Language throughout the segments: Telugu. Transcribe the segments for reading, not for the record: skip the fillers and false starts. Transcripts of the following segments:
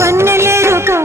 వన్నెలేరుకో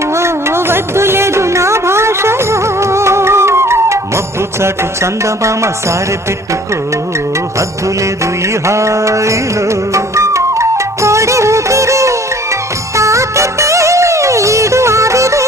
వద్దు లేదు నా భాషలో మబ్బు చాటు చందమామ సారె పెట్టుకో హద్దు లేదు ఈ హాయిలో కోడి ఊపిరి తాకితే ఈడు ఆవిరి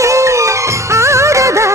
ఆరదా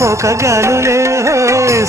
కోకగాలులే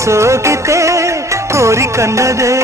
సోకితే కోరికన్నదే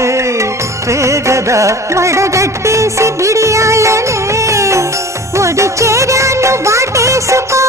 పేగదా వడగట్టేసి బిడియాలనే ఒడి చేరాను వాటేసుకో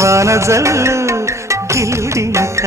వానజల్లు గిల్లుడింక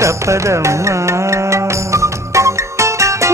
తప్పదమ్మా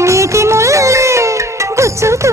నీటి ముల్లే గుచ్చుతూ